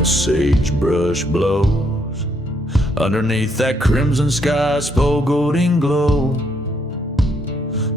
while sagebrush blows. Underneath that crimson sky, spogoting glow.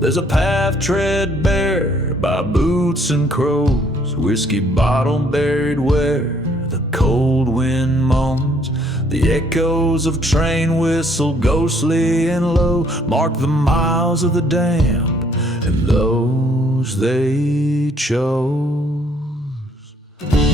There's a path tread bare by boots and crows, whiskey bottle buried where the cold wind moans. The echoes of train whistle, ghostly and low, mark the miles of the damned and those they chose.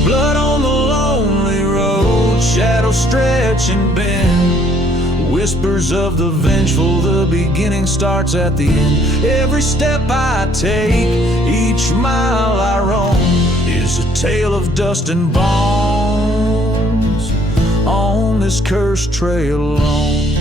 Blood on the lonely road, shadows stretch and bend, whispers of the vengeful, the beginning starts at the end. Every step I take, each mile I roam, is a tale of dust and bones on this cursed trail alone.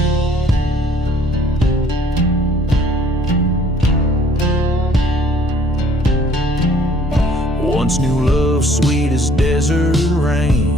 Once knew love sweet as desert rain,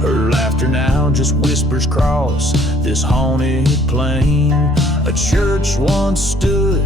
her laughter now just whispers cross this haunted plain. A church once stood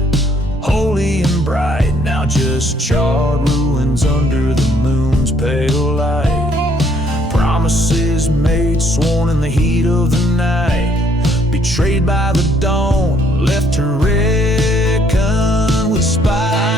holy and bright, now just charred ruins under the moon's pale light. Promises made, sworn in the heat of the night, betrayed by the dawn, left to reckon with spite.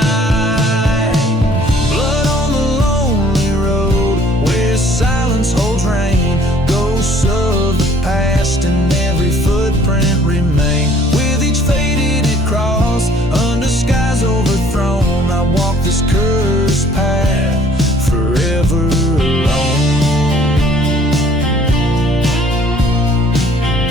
Blood on the lonely road where silence holds rain, ghosts of the past and every footprint remain. With each faded cross under skies overthrown, I walk this cursed path forever alone.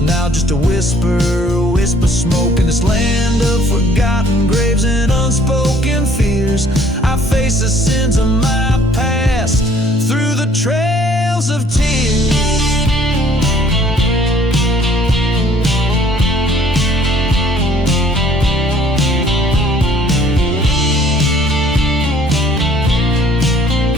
Now just a whisper smoke in this land of forgotten graves and unspoken fears. I face the sins of my past through the trails of tears.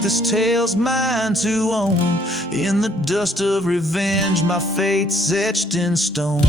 This tale's mine to own. In the dust of revenge, my fate's etched in stone.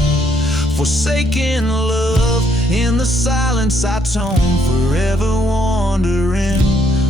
Forsaken love, in the silence I tone, forever wandering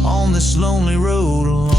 on this lonely road alone.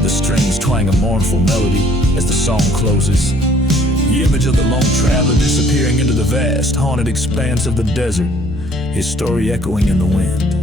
The strings twang a mournful melody as the song closes. The image of the lone traveler disappearing into the vast, haunted expanse of the desert, his story echoing in the wind.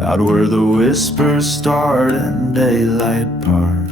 Out where the whispers start and daylight parts,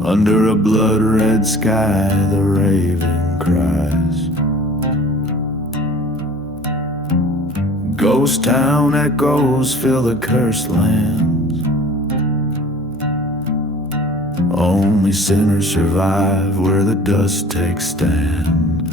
under a blood-red sky, the raven cries. Ghost town echoes fill the cursed lands. Only sinners survive where the dust takes stand.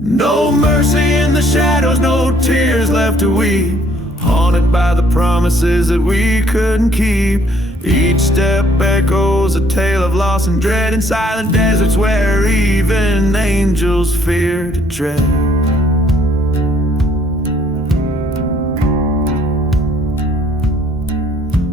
No mercy in the shadows, no tears left to weep, haunted by the promises that we couldn't keep. Each step echoes a tale of loss and dread in silent deserts where even angels fear to tread.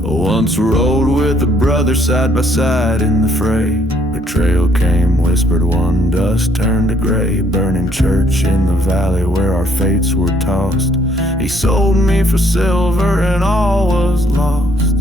Once rode with a brother side by side in the fray. Betrayal came whispered, one dust turned to gray. Burning church in the valley where our fates were tossed. He sold me for silver and all was lost.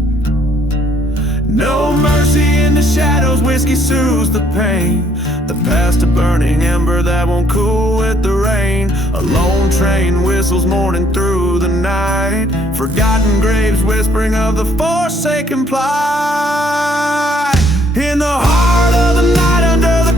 No mercy in the shadows, whiskey soothes the pain. The past a burning ember that won't cool with the rain. A lone train whistles mourning through the night. Forgotten graves whispering of the forsaken plight. In the heart of the night under the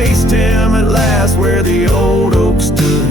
faced him at last where the old oak stood.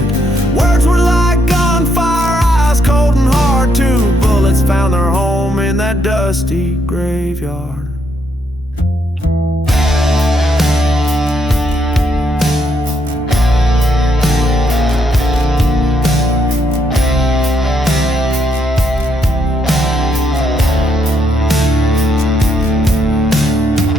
Words were like gunfire, eyes cold and hard too. Bullets found their home in that dusty graveyard.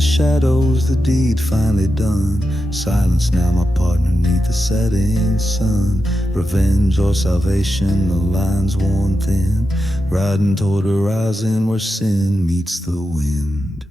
Shadows, the deed finally done. Silence now, my partner, neath the setting sun. Revenge or salvation, the lines worn thin. Riding toward a horizon where sin meets the wind.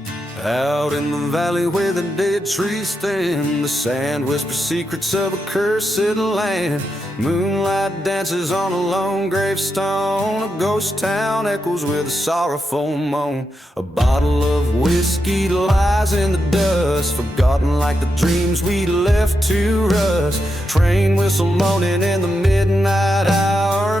Out in the valley where the dead trees stand, the sand whispers secrets of a cursed land. Moonlight dances on a lone gravestone. A ghost town echoes with a sorrowful moan. A bottle of whiskey lies in the dust, forgotten like the dreams we left to rust. Train whistle moaning in the midnight hour.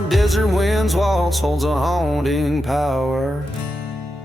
Desert wind's waltz holds a haunting power.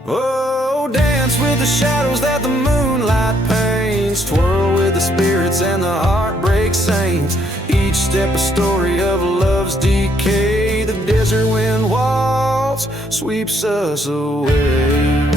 Oh, dance with the shadows that the moonlight paints. Twirl with the spirits and the heartbreak saints. Each step a story of love's decay. The desert wind waltz sweeps us away.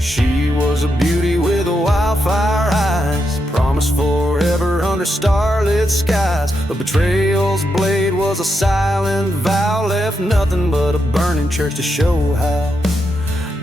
She was a beauty with wildfire eyes, promised forever under starlit skies. A betrayal's blade was a silent vow, left nothing but a burning church to show how.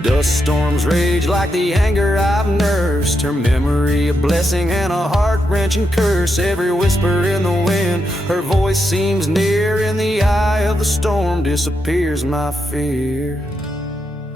Dust storms rage like the anger I've nursed, her memory a blessing and a heart-wrenching curse. Every whisper in the wind, her voice seems near. In the eye of the storm disappears my fear.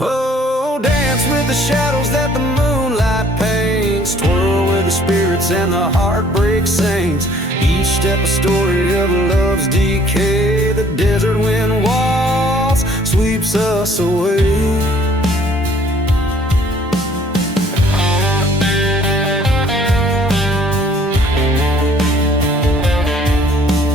Oh, dance with the shadows that the moonlight paints. Twirl with the spirits and the heartbreak saints. Each step a story of love's decay. The desert wind waltz sweeps us away.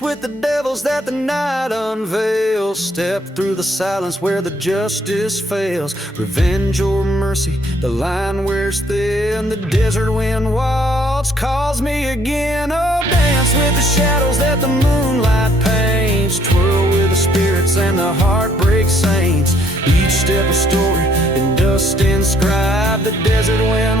With the devils that the night unveils, step through the silence where the justice fails. Revenge or mercy, the line wears thin. The desert wind waltz calls me again. Oh, dance with the shadows that the moonlight paints. Twirl with the spirits and the heartbreak saints. Each step a story in dust inscribed. The desert wind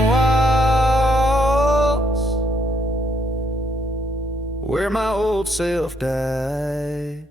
waltz where my old self died.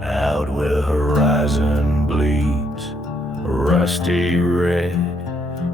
Out where the horizon bleeds rusty red,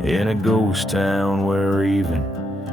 in a ghost town where even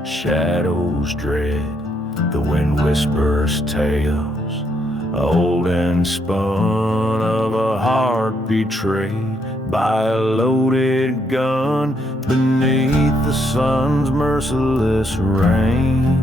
shadows dread. The wind whispers tales, old and spun, of a heart betrayed by a loaded gun beneath the sun's merciless rain.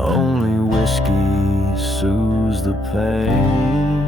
only whiskey soothes the pain.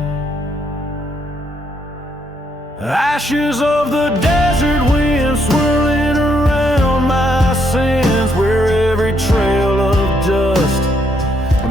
Ashes of the desert wind swirling around my sins, where every trail of dust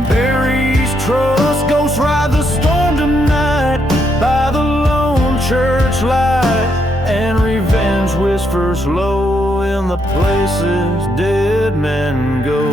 buries trust. Ghosts ride the storm tonight by the lone church light, and revenge whispers low in the places dead men go.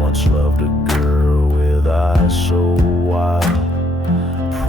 Once loved a girl with eyes so wild,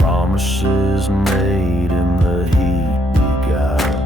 promises made in the heat beguiled.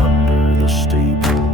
Under the steeple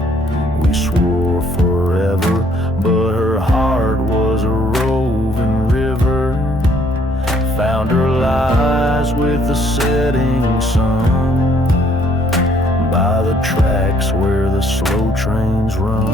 we swore forever, but her heart was a roving river. Found her lies with the setting sun, by the tracks where the slow trains run.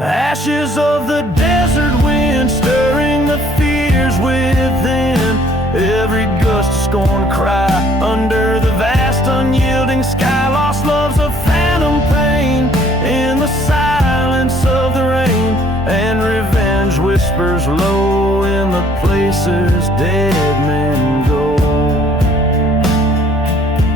Ashes of the desert wind stirring the fears within. Every gust of scorn cry under the vast unyielding sky. Lost love's a phantom pain in the silence of the rain, and revenge whispers low in the places dead men go.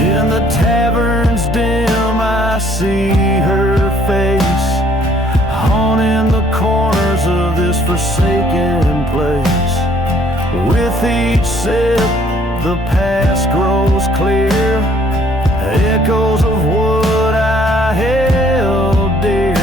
In the tavern's dim I see her face, haunting the corners of this forsaken place. With each sip the past grows clear, echoes of what I held dear.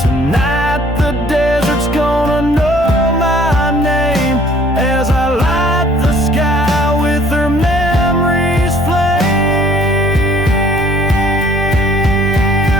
Tonight the desert's gonna know my name, as I light the sky with her memories flame.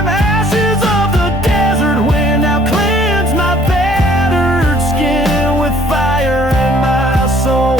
Ashes of the desert wind now cleanse my battered skin. With fire in my soul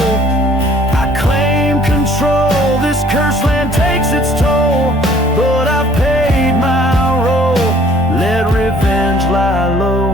I claim control. This cursed land takes its toll, but I've paid my role. Let revenge lie low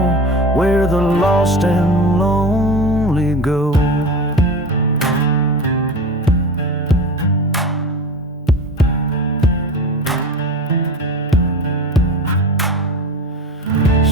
where the lost and lonely go.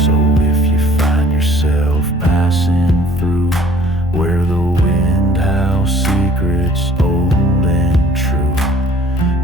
So if you find yourself passing through where the wind howls secrets old and true,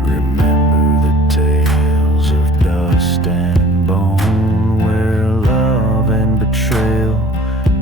remember the tales of dust and bone, where love and betrayal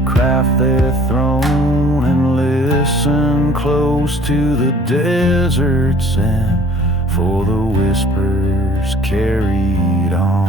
craft their throne. And listen close to the desert's end, for the whispers carried on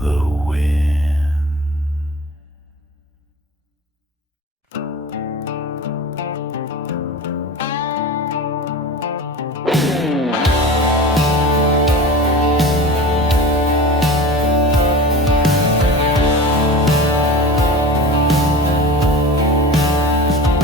the wind.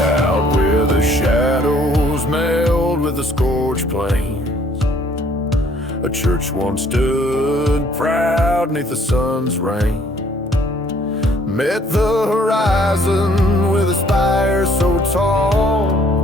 Out where the shadows meld with the scorched plains, a church once stood proud neath the sun's rain. Met the horizon with a spire so tall,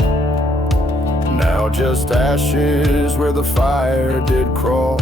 now just ashes where the fire did crawl.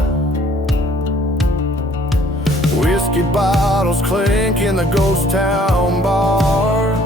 Whiskey bottles clink in the ghost town bar,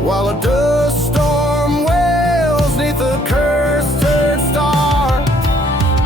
while a dust storm wails neath the cursed third star.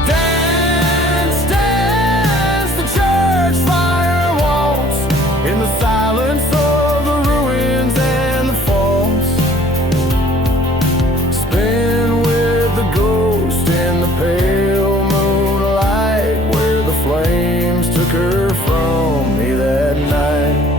Dance, dance, the church fire waltz in the silence of the ruins and the faults. Spin with the ghost in the pale moonlight, where the flames took her from me that night.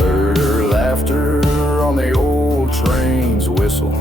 Heard her laughter on the old train's whistle,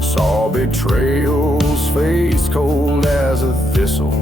saw betrayal's face cold as a thistle.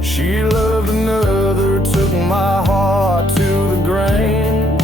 She loved another, took my heart to the grain,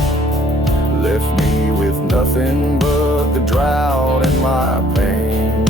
left me with nothing but the drought and my pain.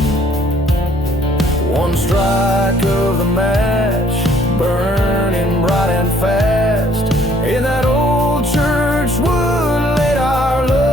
One strike of the match, burning bright and fast, in that old church wood laid our love.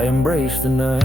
I embrace the night.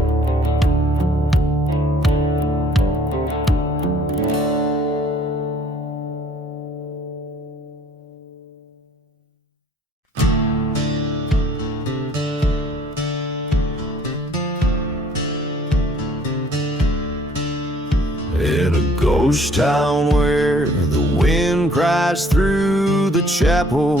In a ghost town where the wind cries through the chapel,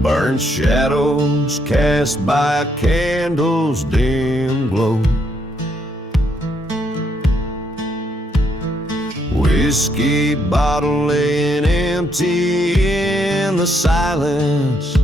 burnt shadows cast by a candle's dim glow. Whiskey bottle laying empty in the silence.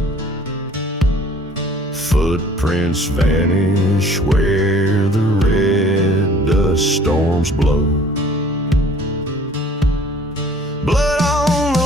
Footprints vanish where the red dust storms blow. Blood on the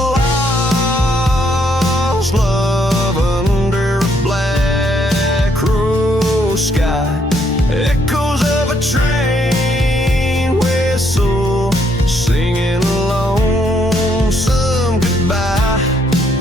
lost love under a black cruel sky. Echoes of a train whistle singing a lonesome goodbye.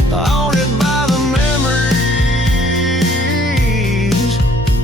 Haunted by the memories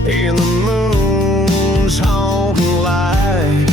in the moon's haunting light.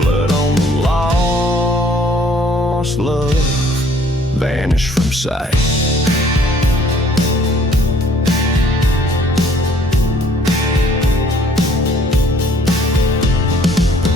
Blood on the lost love vanished from sight.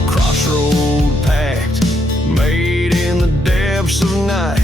Crossroad pact made in the depths of night.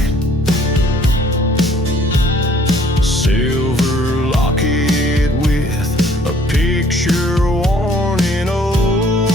Silver locket with a picture worn and old.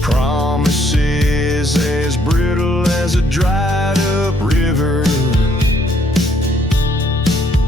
Promises as brittle as a dried up river.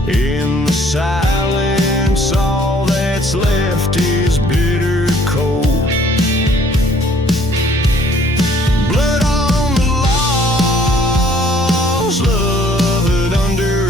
In the silence, all that's left is bitter cold. Blood on the lost love under a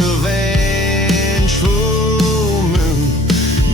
vengeful moon.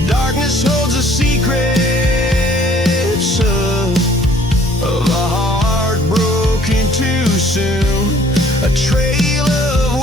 Darkness holds the secrets of a heart broken too soon. A trail of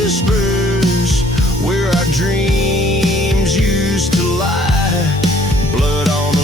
whispers where our dreams used to lie. Blood on the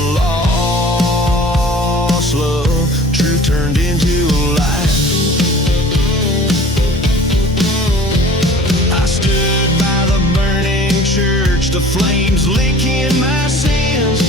lost love, truth turned into a lie. I stood by the burning church, the flames licking my sins.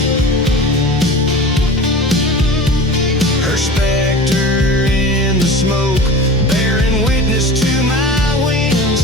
Her specter in the smoke, bearing witness to my wins.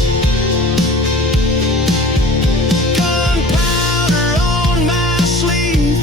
Gunpowder on my sleeve,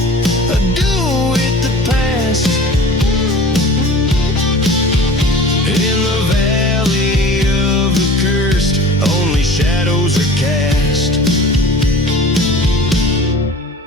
a duel with the past. In the valley of the cursed, only shadows are cast.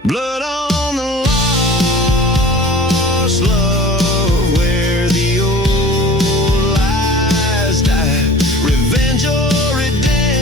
Blood on the lost love, where the old lies die. Revenge or redemption,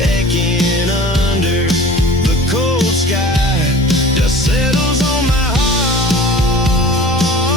aching under the cold sky. Dust settles on my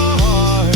heart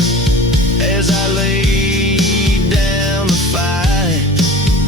as I lay down to fight.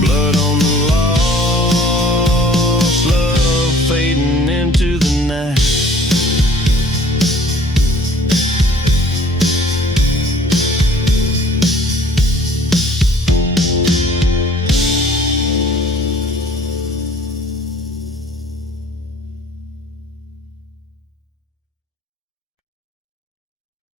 Blood on the lost love, fading into the night.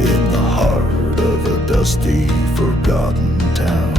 In the heart of a dusty, forgotten town,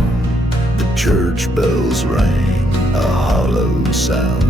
the church bells rang a hollow sound.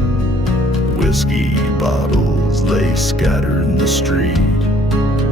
Whiskey bottles lay scattered in the street.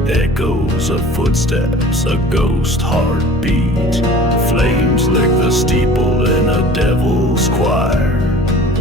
Echoes of footsteps, a ghost heartbeat. Flames lick the steeple in a devil's choir.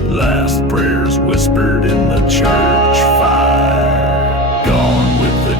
Last prayers whispered in the church fire. Gone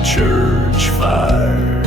church fire.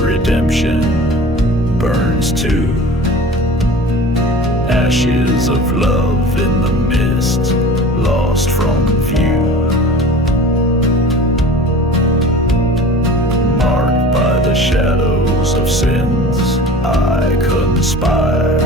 Redemption burns too. Ashes of love in the mist, lost from view. Marked by the shadows of sins I conspire.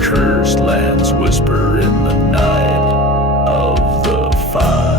Cursed lands whisper in the night of the fire.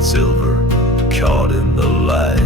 Silver, caught in the light,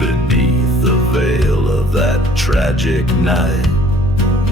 beneath the veil of that tragic night.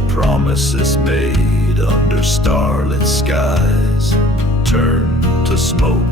Promises made under starlit skies turned to smoke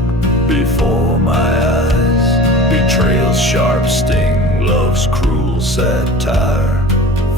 before my eyes. Betrayal's sharp sting, love's cruel satire,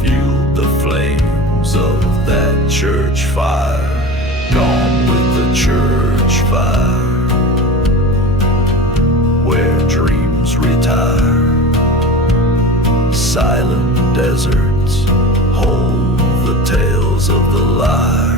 fueled the flames of that church fire. Gone with the church fire, where dreams retire. Silent deserts hold the tales of the lyre.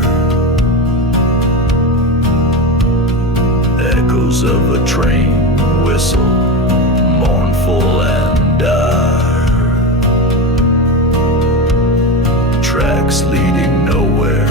Echoes of a train whistle, mournful and dire. Tracks leading nowhere,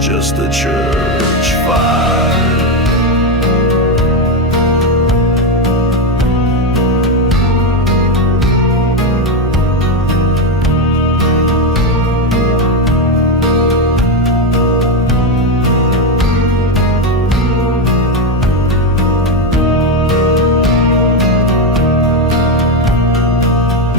just the church fire.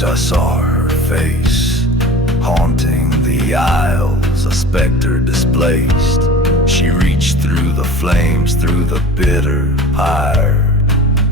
I saw her face, haunting the aisles, a specter displaced. She reached through the flames, through the bitter pyre.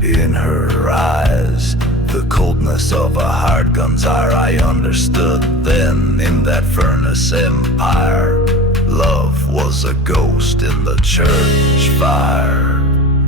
In her eyes, the coldness of a hard gun's ire. I understood then, in that furnace empire, love was a ghost in the church fire.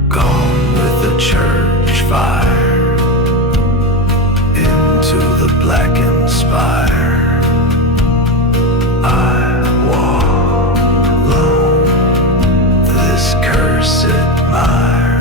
Gone with the church fire, into the blackened spire. I walk alone this cursed mire.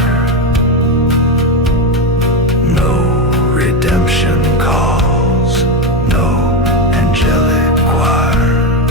No redemption calls, no angelic choir.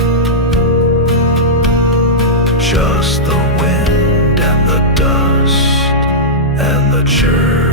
Just the wind and the dust and the church.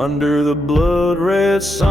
Under the blood-red sun,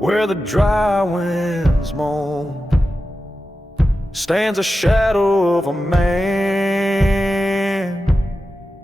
where the dry winds moan, stands a shadow of a man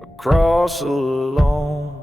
across a lawn.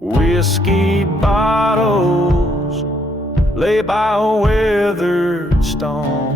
Whiskey bottles lay by a weathered stone.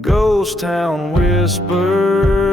Ghost town whispers,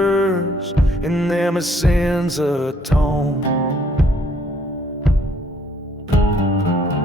in them it sends a tone.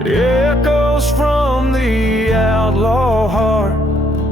It echoes from the outlaw heart,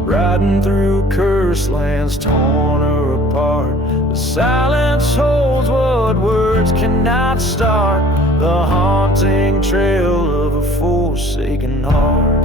riding through cursed lands, torn her apart. The silence holds what words cannot start, the haunting trail of a forsaken heart.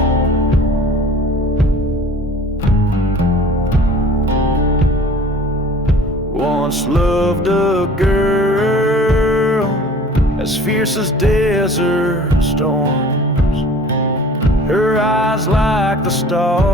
Once loved a girl as fierce as desert storms, her eyes like the stars,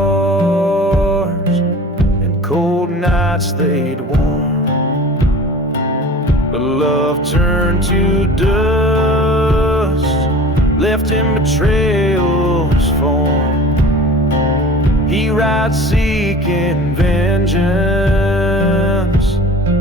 and cold nights they'd warm. But love turned to dust, left in betrayal's form. He rides seeking vengeance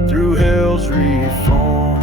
through hell's reform.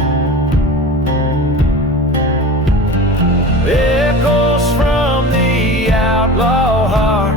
Echoes from the outlaw heart,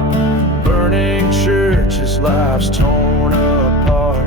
burning churches, lives torn apart.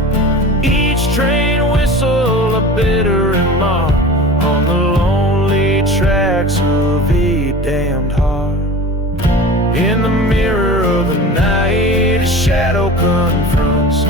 Each train whistle a bitter remark on the lonely tracks of a damned heart. In the mirror of the night, a shadow confronts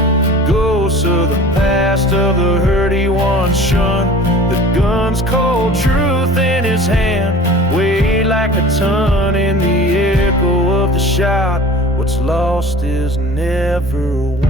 ghosts of the past, of the hurt he once shunned. The gun's cold truth in his hand, weighed like a ton in the echo of the shot. What's lost is never won.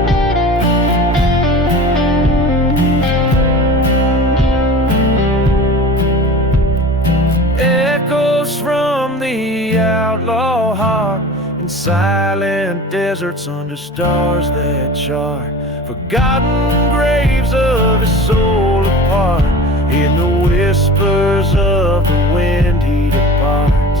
Silent deserts under stars that chart, forgotten graves of his soul apart. In the whispers of the wind he departs.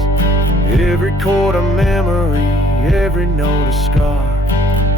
Every chord a memory, every note a scar,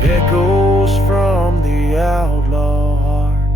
echoes from the outlaw heart,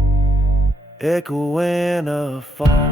echoing afar.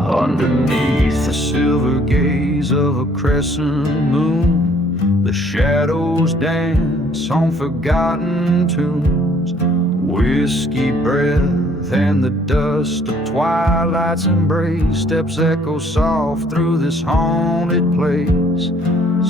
Underneath the silver gaze of a crescent moon, the shadows dance on forgotten tunes. Whiskey breath and the dust of twilight's embrace, steps echo soft through this haunted place.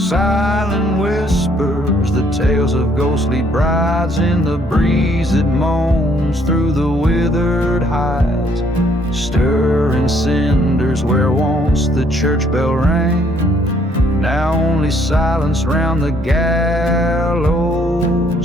Silent whispers, the tales of ghostly brides in the breeze that moans through the withered hides. Stirring cinders where once the church bell rang, now only silence round the gallows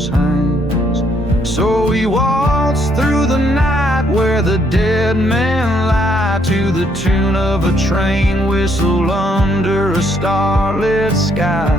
hangs. So he waltzed through the night where the dead men lie, to the tune of a train whistle under a starlit sky.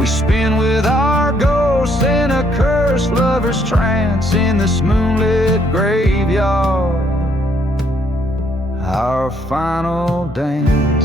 We spin with our ghosts in a cursed lover's trance in this moonlit graveyard, our final dance.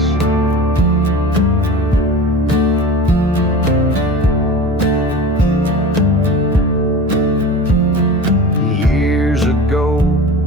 Years ago,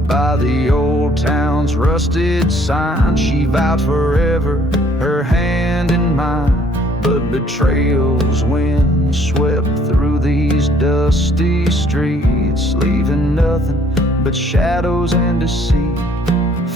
by the old town's rusted sign, she vowed forever, her hand in mine. But betrayal's wind swept through these dusty streets, leaving nothing but shadows and deceit.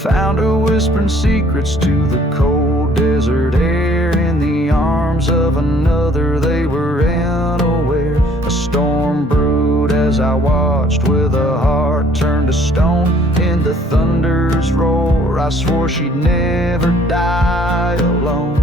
Found her whispering secrets to the cold desert air. In the arms of another they were unaware. A storm brewed as I watched, with a heart turned to stone. In the thunder's roar I swore she'd never die alone.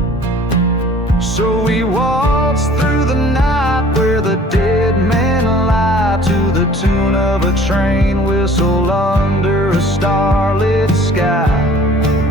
So we waltzed through the night where the dead men lie, to the tune of a train whistle under a starlit sky.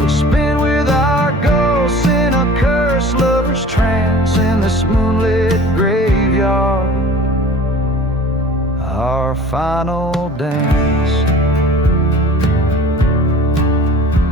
We spin with our ghosts in a cursed lover's trance in this moonlit graveyard, our final dance.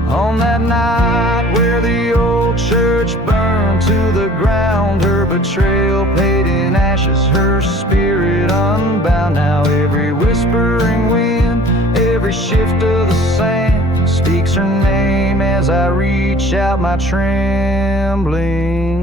On that night where the old church burned to the ground, her betrayal paid in ashes, her spirit unbound. Now every whispering wind, every shift of the sand speaks her name as I reach out my trembling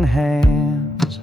hands.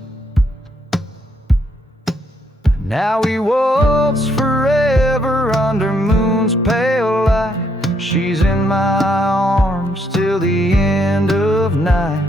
Now we waltz forever under moon's pale light. She's in my arms till the end of night.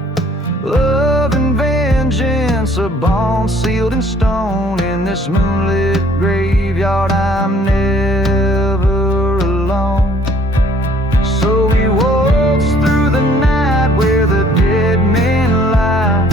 Love and vengeance, a bond sealed in stone. In this moonlit graveyard I'm never alone. So we waltz through the night where the dead men lie,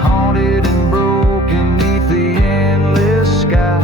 haunted and broken neath the endless sky.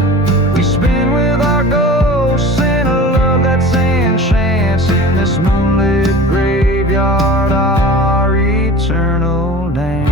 We spin with our ghosts in a love that's enchants. In this moonlit graveyard, our eternal dance.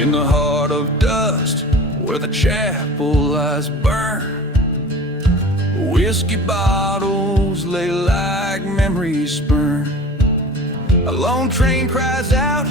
In the heart of dust, where the chapel lies burned, whiskey bottles lay like memories spurned. A lone train cries out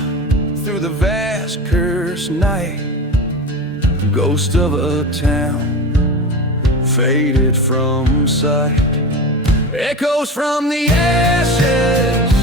through the vast cursed night. Ghost of a town faded from sight. Echoes from the ashes,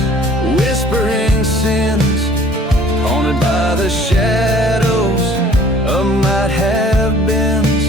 whispering sins, haunted by the shadows of might have beens.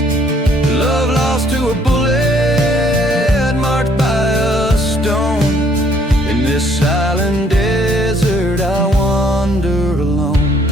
Love lost to a bullet, marked by a stone. In this silent desert I wander alone.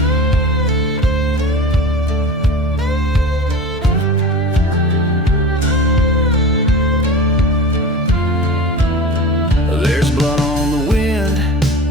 There's blood on the wind,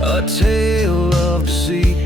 a tale of deceit,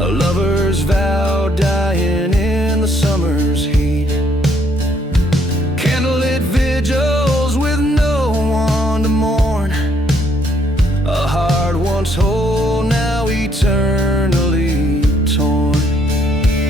a lover's vow dying in the summer's heat. Candlelit vigils with no one to mourn. A heart once whole, now eternally torn.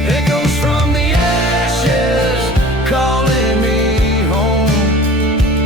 Echoes from the ashes calling me home,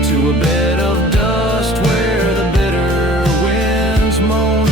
to a bed of dust where the bitter winds moan.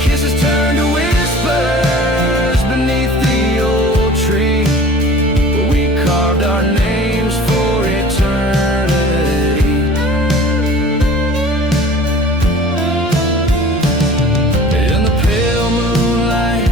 Kisses turn to whispers beneath the old tree, where we carved our names for eternity. In the pale moonlight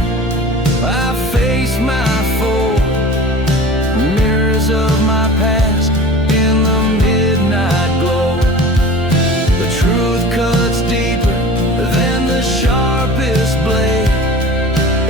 I face my foe, mirrors of my past in the midnight glow. The truth cuts deeper than the sharpest blade,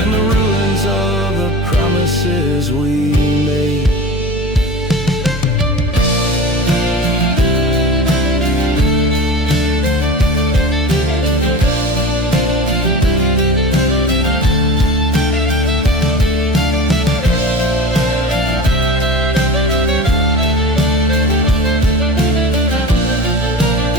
in the ruins of the promises we made.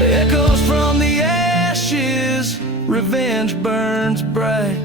Echoes from the ashes, revenge burns bright,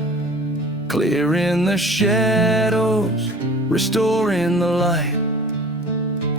clearing the shadows, restoring the light.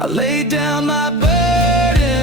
I lay down my burden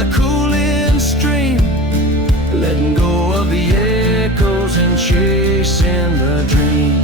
the cooling stream, letting go of the echoes and chasing the dream.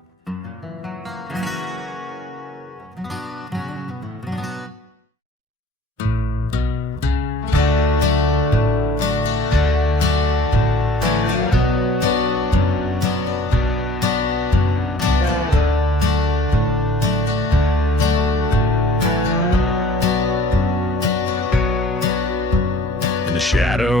Shadow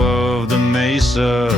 of the mesa,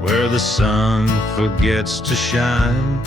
where the sun forgets to shine,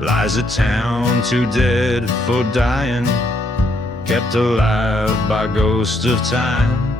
lies a town too dead for dying, kept alive by ghosts of time.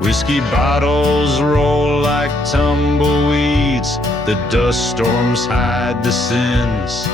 Whiskey bottles roll like tumbleweeds, the dust storms hide the sins,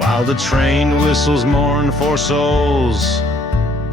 while the train whistles mourn for souls,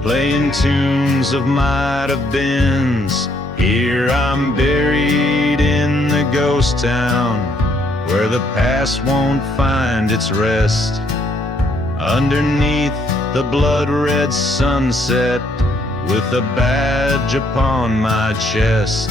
playing tunes of might have beens. Here I'm buried in the ghost town, where the past won't find its rest. Underneath the blood-red sunset, with a badge upon my chest.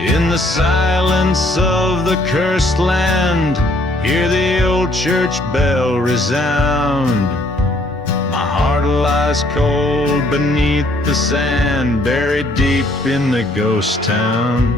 In the silence of the cursed land, hear the old church bell resound. My heart lies cold beneath the sand, buried deep in the ghost town.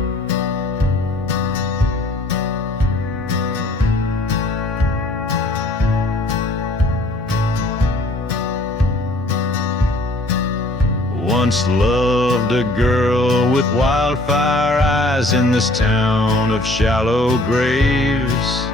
Once loved a girl with wildfire eyes in this town of shallow graves.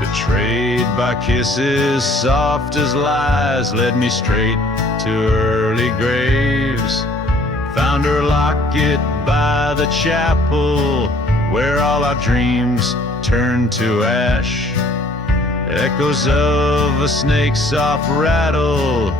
Betrayed by kisses soft as lies, led me straight to early graves. Found her locket by the chapel, where all our dreams turned to ash. Echoes of a snake's soft rattle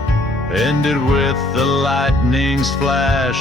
ended with the lightning's flash.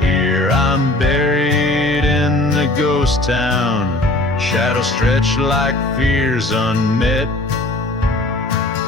Here I'm buried in the ghost town, shadows stretch like fears unmet,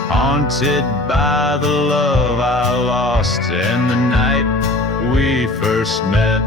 haunted by the love I lost and the night we first met.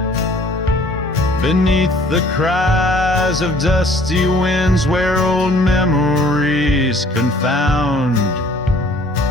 Beneath the cries of dusty winds where old memories confound,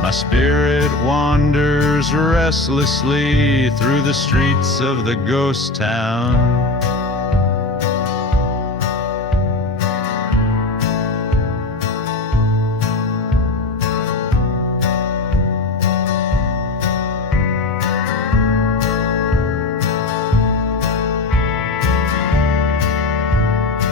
my spirit wanders restlessly through the streets of the ghost town.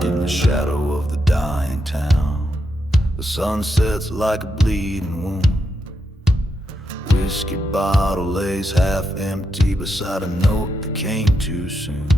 In the shadow of the dying town, the sun sets like a bleeding wound. Whiskey bottle lays half empty beside a note that came too soon.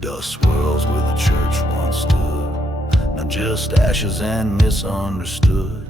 Dust swirls where the church once stood, now just ashes and misunderstood.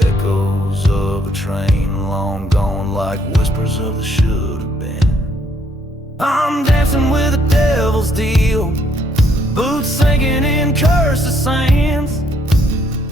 Echoes of a train long gone, like whispers of the should have been. I'm dancing with the devil's deal, boots sinking in cursed sands.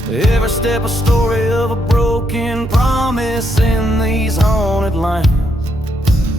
Every step a story of a broken promise in these haunted lands.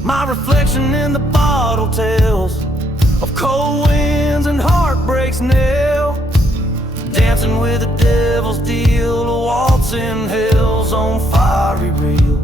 My reflection in the bottle tells of cold winds and heartbreak's knell. Dancing with the devil's deal, a waltz in hell's on fiery reel.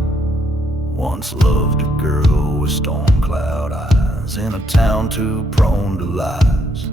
Once loved a girl with storm cloud eyes, in a town too prone to lies.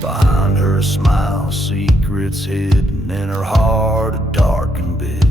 Behind her smile, secrets hidden in her heart, a darkened bit.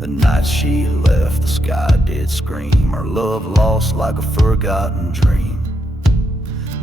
The night she left, the sky did scream, her love lost like a forgotten dream.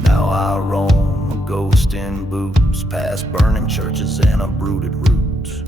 Now I roam, a ghost in boots, past burning churches and uprooted roots.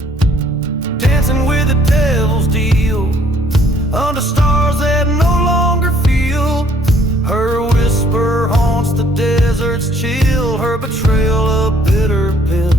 Dancing with the devil's deal, under stars that no longer feel. Her whisper haunts the desert's chill, her betrayal a bitter pill.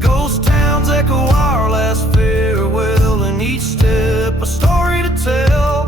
Ghost towns echo our last farewell, and each step a story to tell.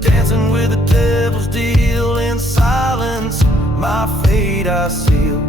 Dancing with the devil's deal, in silence my fate I seal.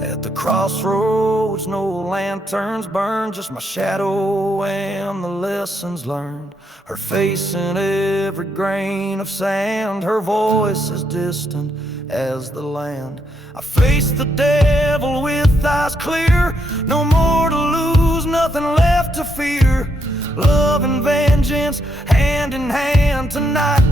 At the crossroads no lanterns burn, just my shadow and the lessons learned. Her face in every grain of sand, her voice as distant as the land. I face the devil with eyes clear, no more to lose, nothing left to fear. Love and vengeance, hand in hand, tonight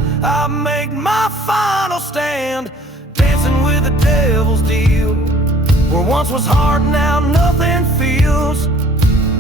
I make my final stand. Dancing with the devil's deal, where once was heart, now nothing feels.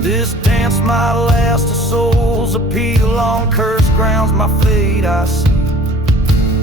This dance might last a soul's appeal, on cursed grounds my fate I see.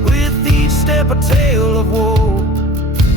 With each step a tale of woe,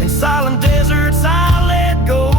in silent deserts I let go.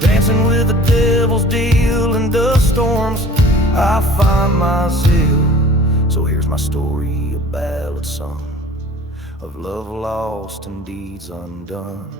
Dancing with the devil's deal, in dust storms I find my zeal. So here's my story, a ballad sung, of love lost and deeds undone.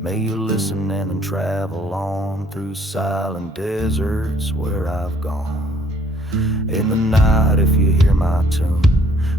May you listen and then travel on through silent deserts where I've gone. In the night if you hear my tune,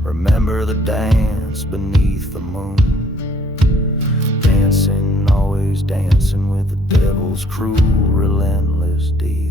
remember the dance beneath the moon. Dancing, always dancing with the devil's cruel, relentless deal.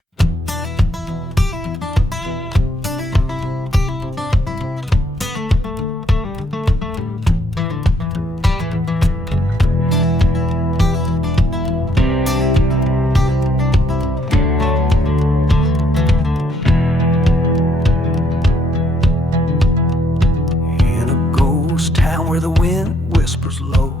Where the wind whispers low,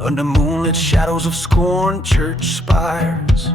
under moonlit shadows of scorn, church spires.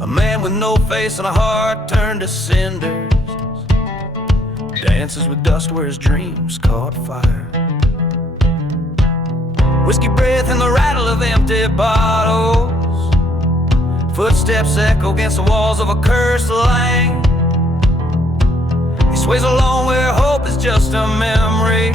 A man with no face and a heart turned to cinders, dances with dust where his dreams caught fire. Whiskey breath and the rattle of empty bottles, footsteps echo against the walls of a cursed lane. He sways along where hope is just a memory,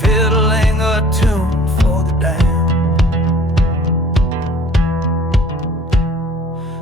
fiddling a tune for the damned.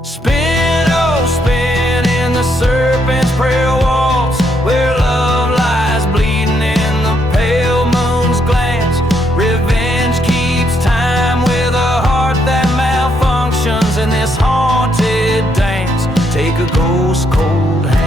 Spin, oh spin in the serpent's prayer waltz, where love lies bleeding in the pale moon's glance. Revenge keeps time with a heart that malfunctions in this haunted dance. Take a ghost cold hand.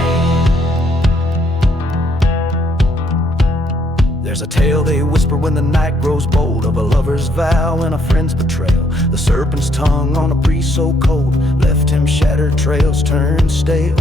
There's a tale they whisper when the night grows bold, of a lover's vow and a friend's betrayal. The serpent's tongue on a breeze so cold left him shattered, trails turned stale.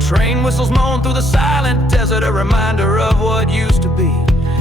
Train whistles moan through the silent desert, a reminder of what used to be.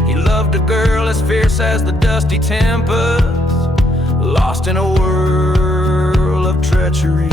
He loved a girl as fierce as the dusty tempest, lost in a whirl of treachery.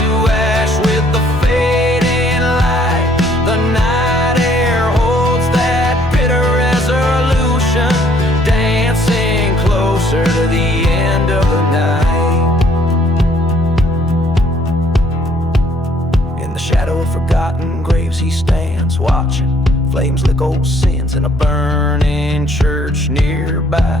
watching flames lick old sins in a burning church nearby.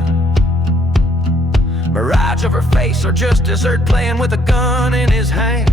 Mirage of her face, or just desert playing with a gun in his hand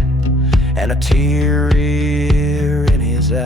and a tear in his eye.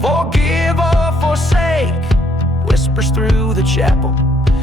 Forgive or forsake, whispers through the chapel,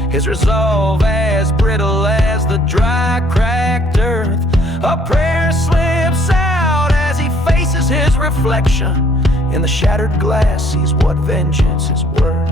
his resolve as brittle as the dry, cracked earth. A prayer slips out as he faces his reflection. In the shattered glass sees what vengeance is worth.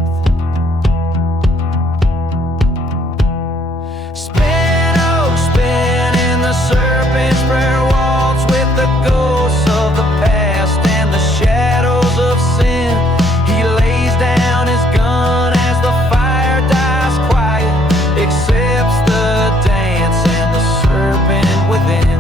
Spin, oh spin in the serpent's prayer waltz with the ghosts of the past and the shadows of sin. He lays down his gun as the fire dies quiet, accepts the dance and the serpent within.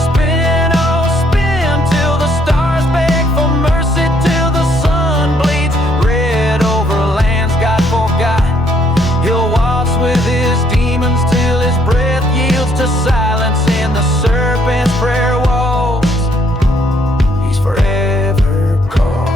Spin, oh spin till the stars beg for mercy, till the sun bleeds red over lands God forgot. He'll waltz with his demons till his breath yields to silence in the serpent's prayer walls. He's forever called.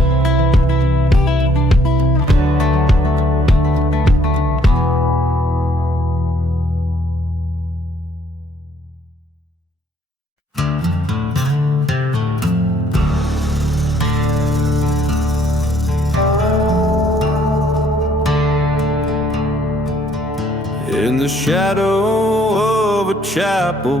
In the shadow of a chapel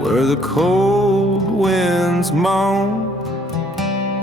where the cold winds moan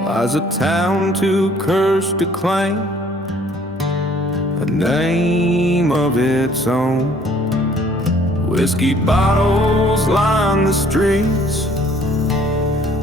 lies a town too cursed to claim a name of its own. Whiskey bottles line the streets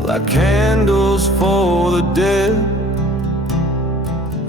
like candles for the dead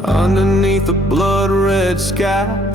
underneath a blood-red sky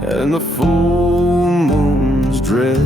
and the full moon's dread.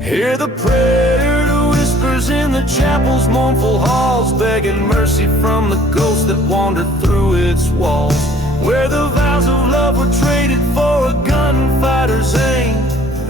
Hear the prayer that whispers in the chapel's mournful halls, begging mercy from the ghosts that wandered through its walls, where the vows of love were traded for a gunfighter's aim.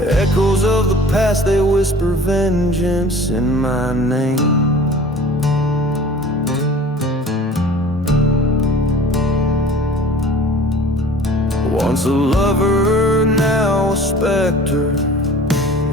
Echoes of the past, they whisper vengeance in my name. Once a lover, now a specter,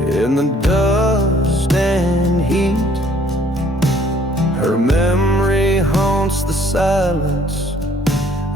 in the dust and heat. Her memory haunts the silence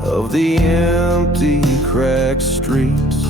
of the empty, cracked streets.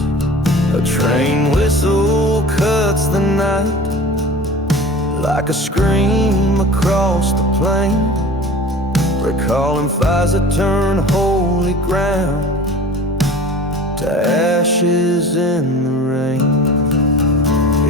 A train whistle cuts the night like a scream across the plain, recalling fires that turn holy ground to ashes in the rain.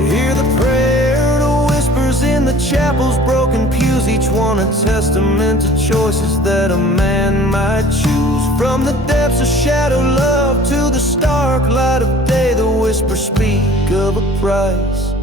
Hear the prayer to whispers in the chapel's broken pews, each one a testament to choices that a man might choose. From the depths of shadow love to the stark light of day, the whispers speak of a price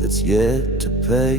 that's yet to pay.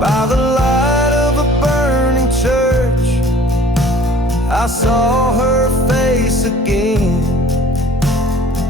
By the light of a burning church, I saw her face again.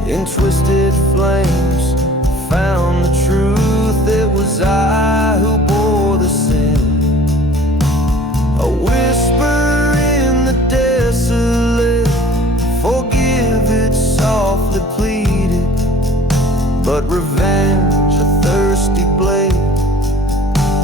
In twisted flames, found the truth. It was I who bore the sin. A whisper in the desolate, forgive it softly pleaded, but revenge, a thirsty blade,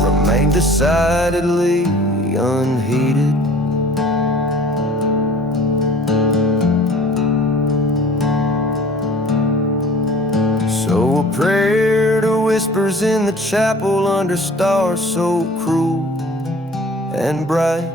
remained decidedly unheeded. So a prayer to whispers in the chapel under stars so cruel and bright.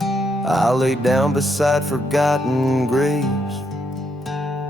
I lay down beside forgotten graves,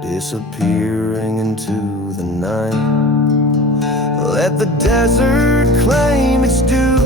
disappearing into the night. Let the desert claim its due,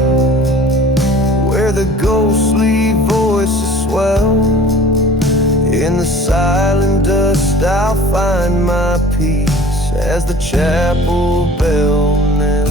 where the ghostly voices swell. In the silent dust I'll find my peace as the chapel bell knells.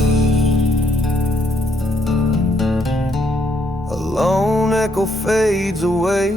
A lone echo fades away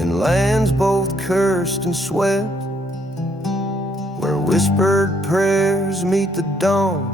in lands both cursed and swept, Whispered prayers meet the dawn,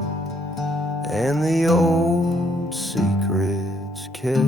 and the old secrets kept.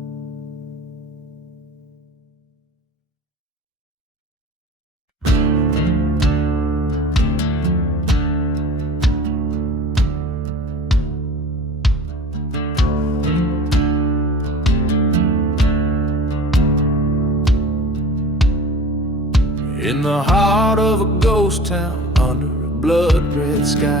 In the heart of a ghost town under a blood-red sky,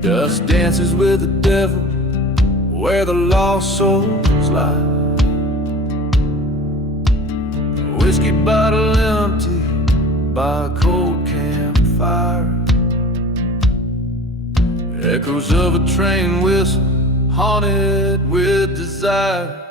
dust dances with the devil where the lost souls lie. Whiskey bottle empty by a cold campfire, echoes of a train whistle haunted with desire.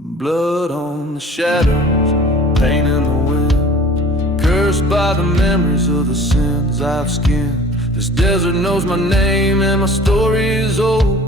Blood on the shadows, pain in the wind, cursed by the memories of the sins I've skinned. This desert knows my name and my story is old,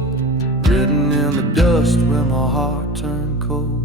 written in the dust when my heart turned cold.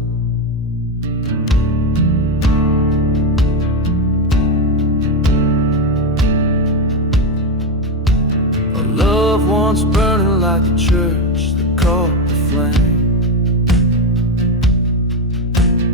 A love once burning like a church that caught the flame,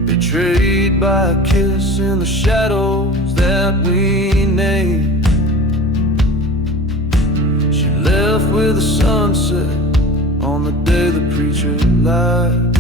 betrayed by a kiss in the shadows that we named. She left with the sunset on the day the preacher lied.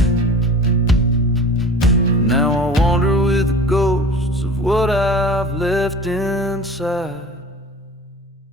Now I wander with the ghosts of what I've left inside.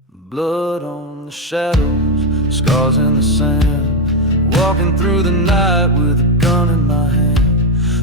Blood on the shadows, scars in the sand, walking through the night with a gun in my hand.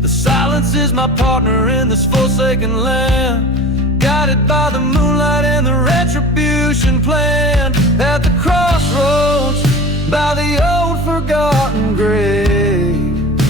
The silence is my partner in this forsaken land, guided by the moonlight and the retribution plan. At the crossroads, by the old forgotten graves,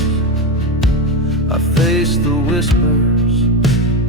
I face the whispers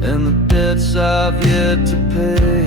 and the debts I've yet to pay.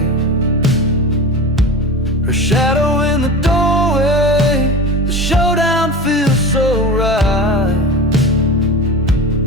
Her shadow in the doorway, the showdown feels so right.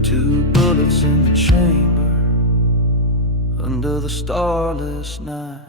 Two bullets in the chamber under the starless night.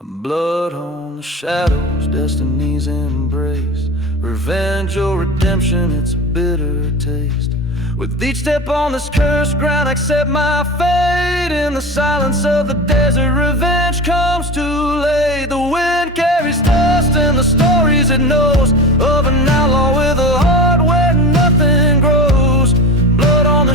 Blood on the shadows, destiny's embrace. Revenge or redemption, it's a bitter taste. With each step on this cursed ground, I accept my fate. In the silence of the desert, revenge comes too late. The wind carries dust and the stories it knows of an outlaw with a heart where nothing grows. Blood on the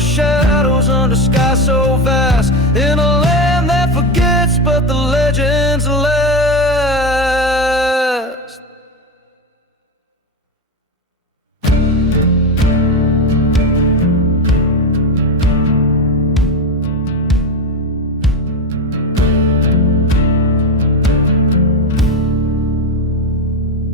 shadows under sky so vast, in a land that forgets but the legends last.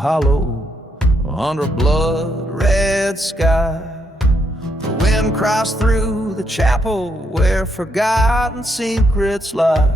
Hollow under a blood-red sky, the wind cries through the chapel where forgotten secrets lie.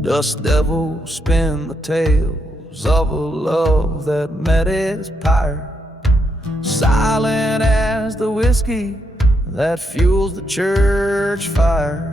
Dust devils spin the tales of a love that met its pyre, silent as the whiskey that fuels the church fire.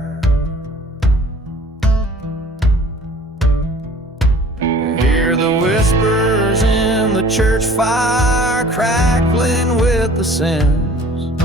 Hear the whispers in the church fire, crackling with the sins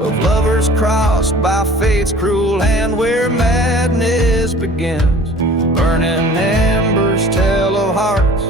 of lovers crossed by fate's cruel hand, where madness begins. Burning embers tell of hearts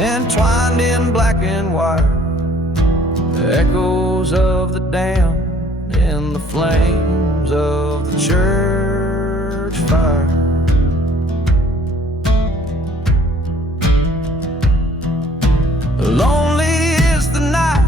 entwined in blackened wire, the echoes of the damned in the flames of the church fire. Lonely is the night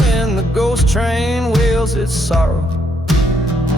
when the ghost train wheels its sorrow,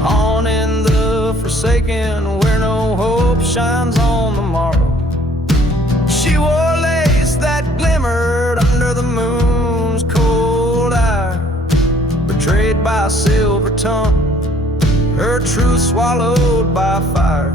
haunting the forsaken where no hope shines on the morrow. She wore lace that glimmered under the moon, by a silver tongue, her truth swallowed by fire.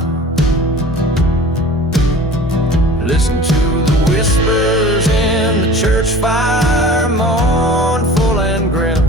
Listen to the whispers in the church fire, mournful and grim.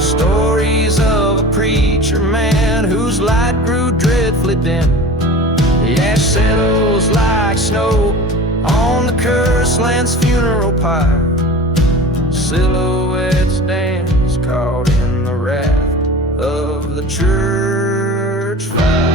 Stories of a preacher man whose light grew dreadfully dim. The ash settles like snow on the cursed land's funeral pyre. Silhouettes dance caught in the wrath of the church fire.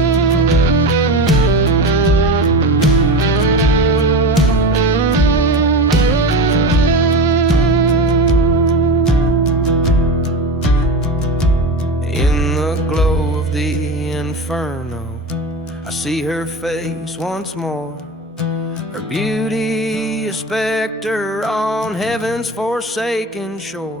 I see her face once more, her beauty a specter on heaven's forsaken shore.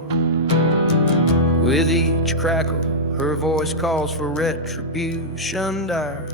With each crackle, her voice calls for retribution dire.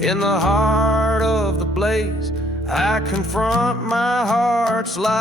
In the heart of the blaze, I confront my heart's liar.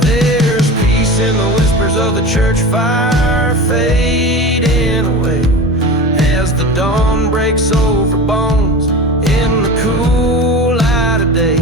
There's peace in the whispers of the church fire, fading away as the dawn breaks over bones in the cool light of day.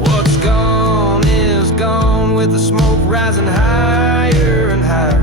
What's gone is gone, with the smoke rising higher and higher.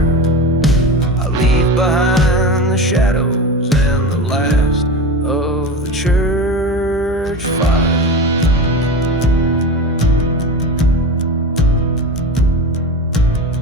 I leave behind the shadows and the last of the church fire.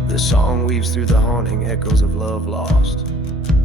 This song weaves through the haunting echoes of love lost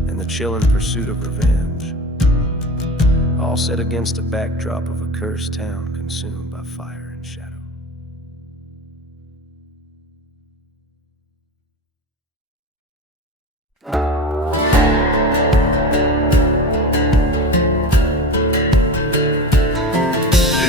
and the chilling pursuit of revenge, all set against a backdrop of a cursed town consumed by fire and shadow.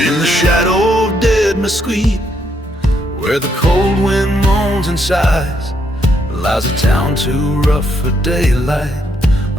In the shadow of dead mesquite, where the cold wind moans and sighs, lies a town too rough for daylight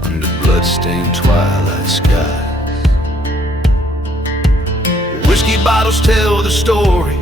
under blood-stained twilight skies. Whiskey bottles tell the story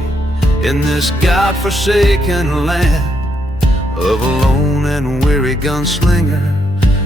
in this God-forsaken land of a lone and weary gunslinger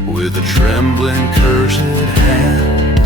with a trembling, cursed hand.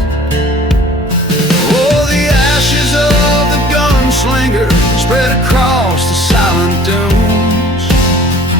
Oh, the ashes of the gunslinger spread across the silent dunes,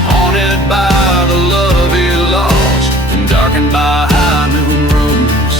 haunted by the love he lost and darkened by high noon rooms.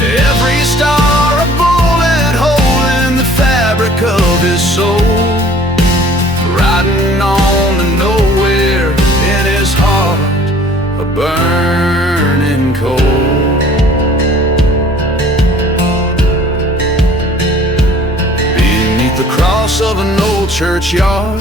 Every star a bullet hole in the fabric of his soul, riding on to nowhere in his heart, a burning coal. Beneath the cross of an old churchyard,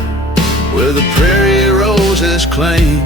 where the prairie roses claim,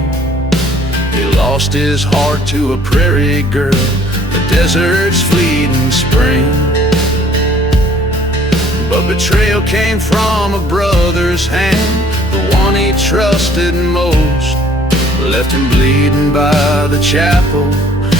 he lost his heart to a prairie girl, the desert's fleeting spring. But betrayal came from a brother's hand, the one he trusted most, left him bleeding by the chapel,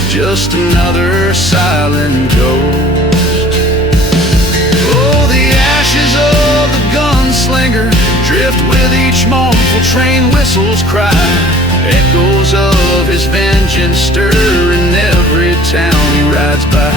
just another silent ghost. Oh, the ashes of the gunslinger drift with each mournful train whistle's cry. Echoes of his vengeance stir in every town he rides by.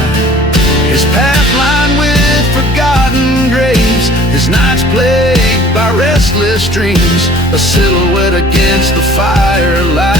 His path lined with forgotten graves, his nights plagued by restless dreams, a silhouette against the firelight,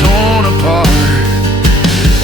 torn apart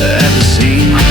at the seams.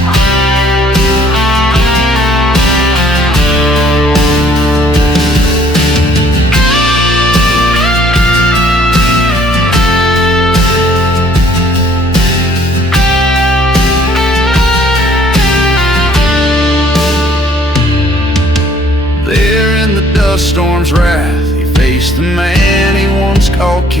Storm's wrath, he faced the man he once called king.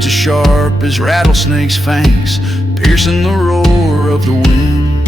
words as sharp as rattlesnakes' fangs, piercing the roar of the wind.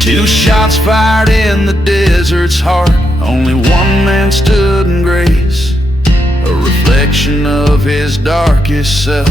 2 shots fired in the desert's heart, only one man stood in grace, a reflection of his darkest self,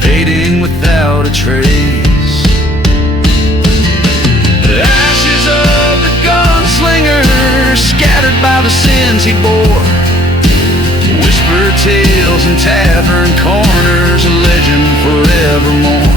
fading without a trace. The ashes of the gunslinger, scattered by the sins he bore, whisper tales in tavern corners, a legend forevermore.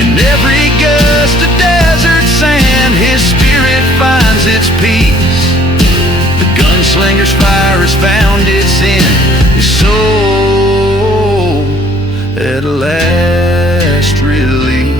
In every gust of desert sand, his spirit finds its peace. The gunslinger's fire has found its end, his soul at last release.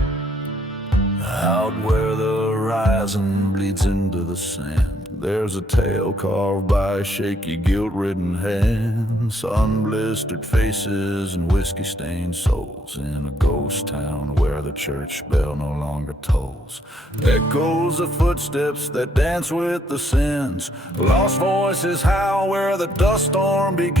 Out where the horizon bleeds into the sand, there's a tale carved by shaky, guilt-ridden hands. Sun-blistered faces and whiskey-stained souls in a ghost town where the church bell no longer tolls. Echoes of footsteps that dance with the sins, lost voices howl where the dust storm begins.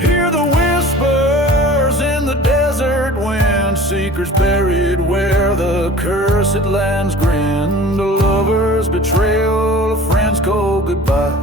Hear the whispers in the desert wind, secrets buried where the cursed lands grin. A lover's betrayal, a friend's cold goodbye,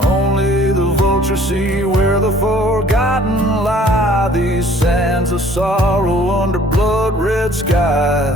only the vultures see where the forgotten lie. These sands of sorrow under blood-red sky,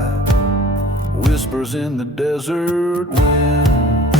whispers in the desert wind,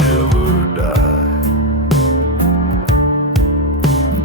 never die.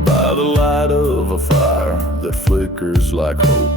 By the light of a fire that flickers like hope,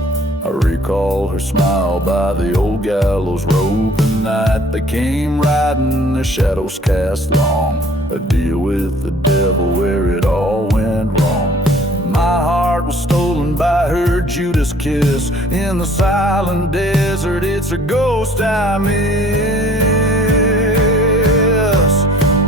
I recall her smile by the old gallows rope. The night they came riding, their shadows cast long, a deal with the devil where it all went wrong. My heart was stolen by her Judas kiss. In the silent desert, it's a ghost I miss.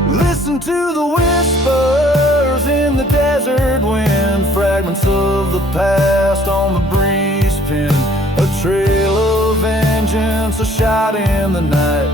Listen to the whispers in the desert wind, fragments of the past on the breeze pin, a trail of vengeance, a shot in the night.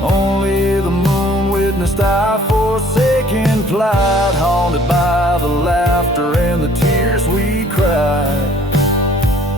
Only the moon witnessed our forsaken plight, haunted by the laughter and the tears we cried.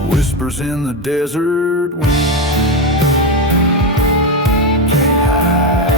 Whispers in the desert wind, can't hide.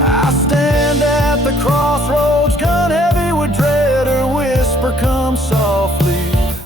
I stand at the crossroads, gun heavy with dread. Her whisper comes softly,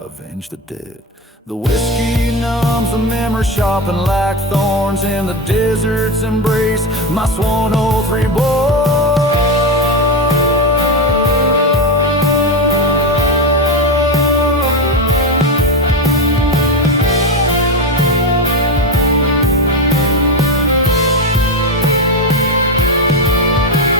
avenge the dead. The whiskey numbs the memory, sharpened like thorns in the desert's embrace. My sworn oath reborn.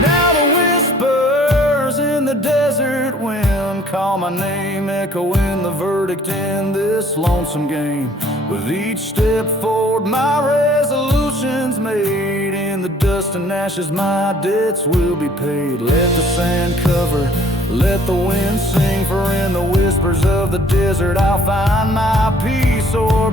Now the whispers in the desert wind call my name, echoing the verdict in this lonesome game. With each step forward, my resolution's made. In the dust and ashes, my debts will be paid. Let the sand cover, let the wind sing, for in the whispers of the desert I'll find my peace or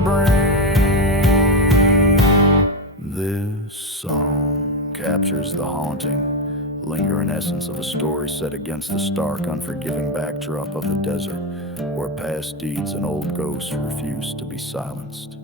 brain. This song captures the haunting, lingering essence of a story set against the stark, unforgiving backdrop of the desert, where past deeds and old ghosts refuse to be silenced.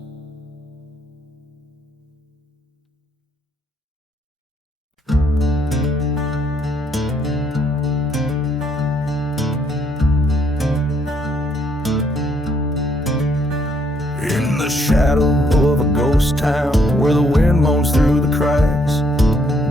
In the shadow of a ghost town, where the wind moans through the cracks,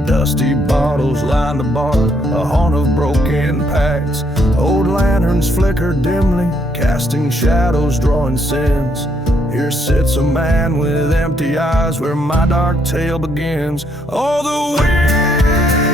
dusty bottles line the bar, a haunt of broken packs. Old lanterns flicker dimly, casting shadows, drawing sins. Here sits a man with empty eyes, where my dark tale begins. Oh, the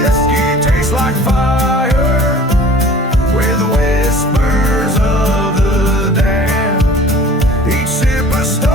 whiskey tastes like fire, with the whispers of the damned. Each sip a story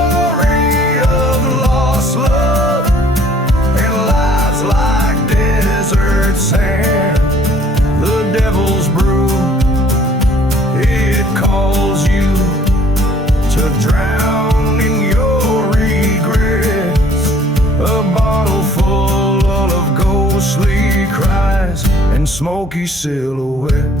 smoky silhouette.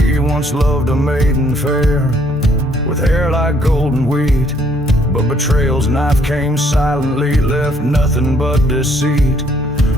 He once loved a maiden fair with hair like golden wheat, but betrayal's knife came silently, left nothing but deceit.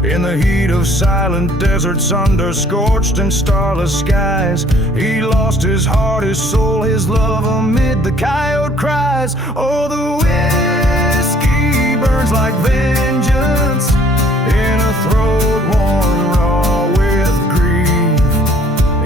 In the heat of silent deserts under scorched and starless skies, he lost his heart, his soul, his love amid the coyote cries. Oh, the whiskey burns like vengeance in a throat worn raw with grief.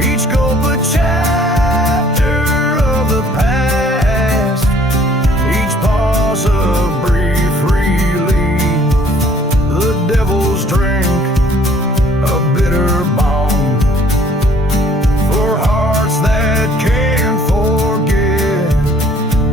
Each gulp a chapter of the past, each pause a brief relief. The devil's drink, a bitter balm for hearts that can't forget.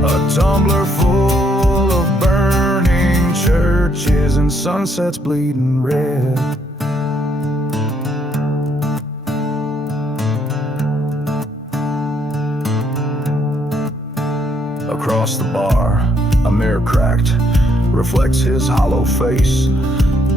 A tumbler full of burning churches and sunsets bleeding red. Across the bar, a mirror cracked reflects his hollow face.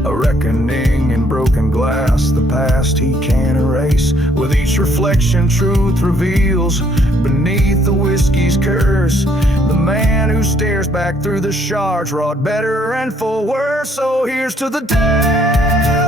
A reckoning in broken glass, the past he can't erase. With each reflection, truth reveals beneath the whiskey's curse. The man who stares back through the shards wrought better and for worse. So here's to the devil's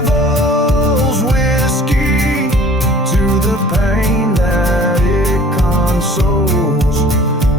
whiskey, to the pain that it consoles,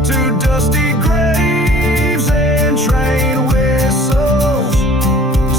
to dusty graves and train whistles,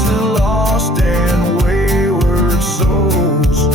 to lost and wayward souls.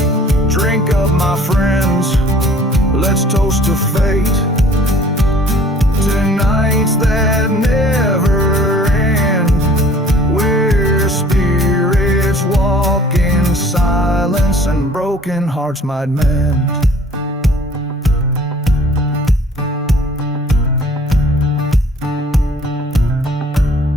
Drink up, my friends, let's toast to fate, to nights that never end, where spirits walk in silence and broken hearts might mend.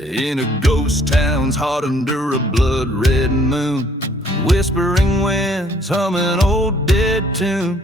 In a ghost town's hot under a blood-red moon, whispering winds humming old dead tune.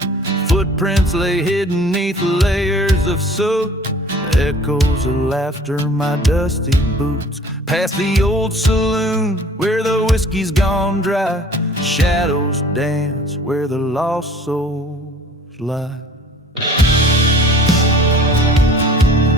Footprints lay hidden neath layers of soot, echoes of laughter, my dusty boots. Past the old saloon where the whiskey's gone dry, shadows dance where the lost souls lie.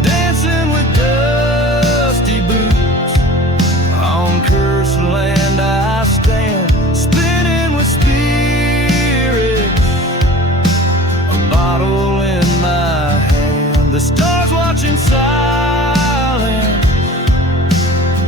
Dancing with dusty boots, on cursed land I stand, spinning with spirits, a bottle in my hand. The stars watching silent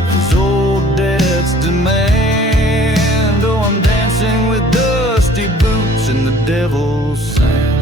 as old debts demand. Oh, I'm dancing with dusty boots in the devil's sand.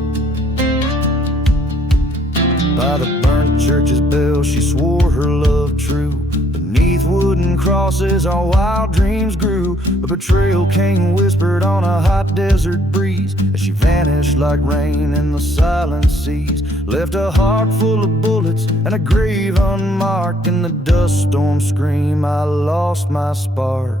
By the burnt church's bell, she swore her love true. Beneath wooden crosses, our wild dreams grew. A betrayal came whispered on a hot desert breeze, as she vanished like rain in the silent seas. Left a heart full of bullets and a grave unmarked. In the dust storm scream, I lost my spark.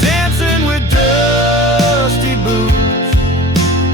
Dancing with dusty boots,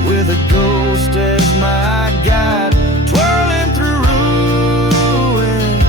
with a ghost as my guide, twirling through ruins,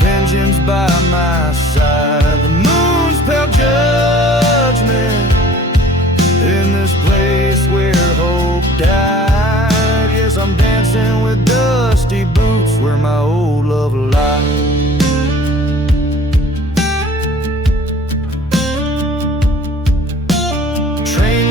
vengeance by my side. The moon's pale judgment in this place where hope died. Yes, I'm dancing with dusty boots where my old love lies.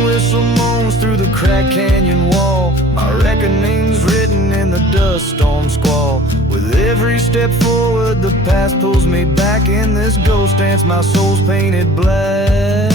Whistle moans through the cracked canyon wall, my reckoning's written in the dust storm squall. With every step forward, the past pulls me back. In this ghost dance, my soul's painted black.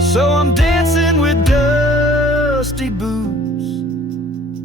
So I'm dancing with dusty boots,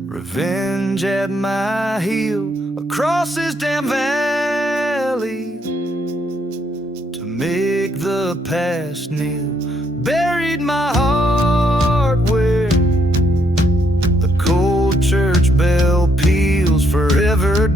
revenge at my heel, across this damn valley, make the past kneel. Buried my heart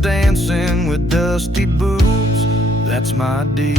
dancing with dusty boots. That's my deal.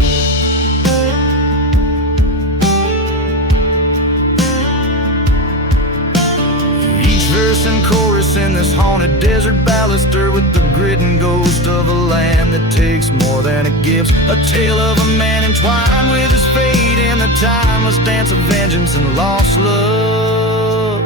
Each verse and chorus in this haunted desert ballad stir with the grit and ghost of a land that takes more than it gives. A tale of a man entwined with his fate in the timeless dance of vengeance and lost love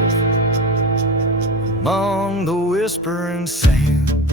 among the whispering sand.